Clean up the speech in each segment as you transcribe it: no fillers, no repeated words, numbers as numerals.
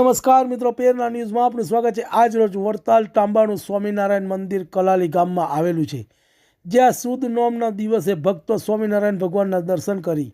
નમસ્કાર મિત્રો, પેરના ન્યૂઝમાં આપનું સ્વાગત છે। આજ રોજ વડતાલ તાંબાનું સ્વામિનારાયણ મંદિર કલાલી ગામમાં આવેલું છે, જ્યાં સુદ નોમના દિવસે ભક્તો સ્વામિનારાયણ ભગવાનના દર્શન કરી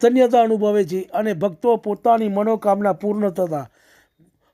ધન્યતા અનુભવે છે અને ભક્તો પોતાની મનોકામના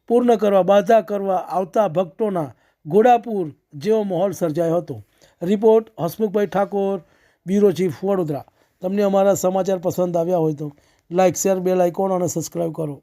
પૂર્ણ કરવા બાધા કરવા આવતા ભક્તોના ઘોડાપુર જેવો માહોલ સર્જાયો હતો। Report Hasmukhbhai Thakor, bureau chief, Vadodara. તમને અમારા સમાચાર પસંદ આવ્યા હોય તો લાઇક, શેર, બેલ આઇકોન અને સબસ્ક્રાઈબ કરો।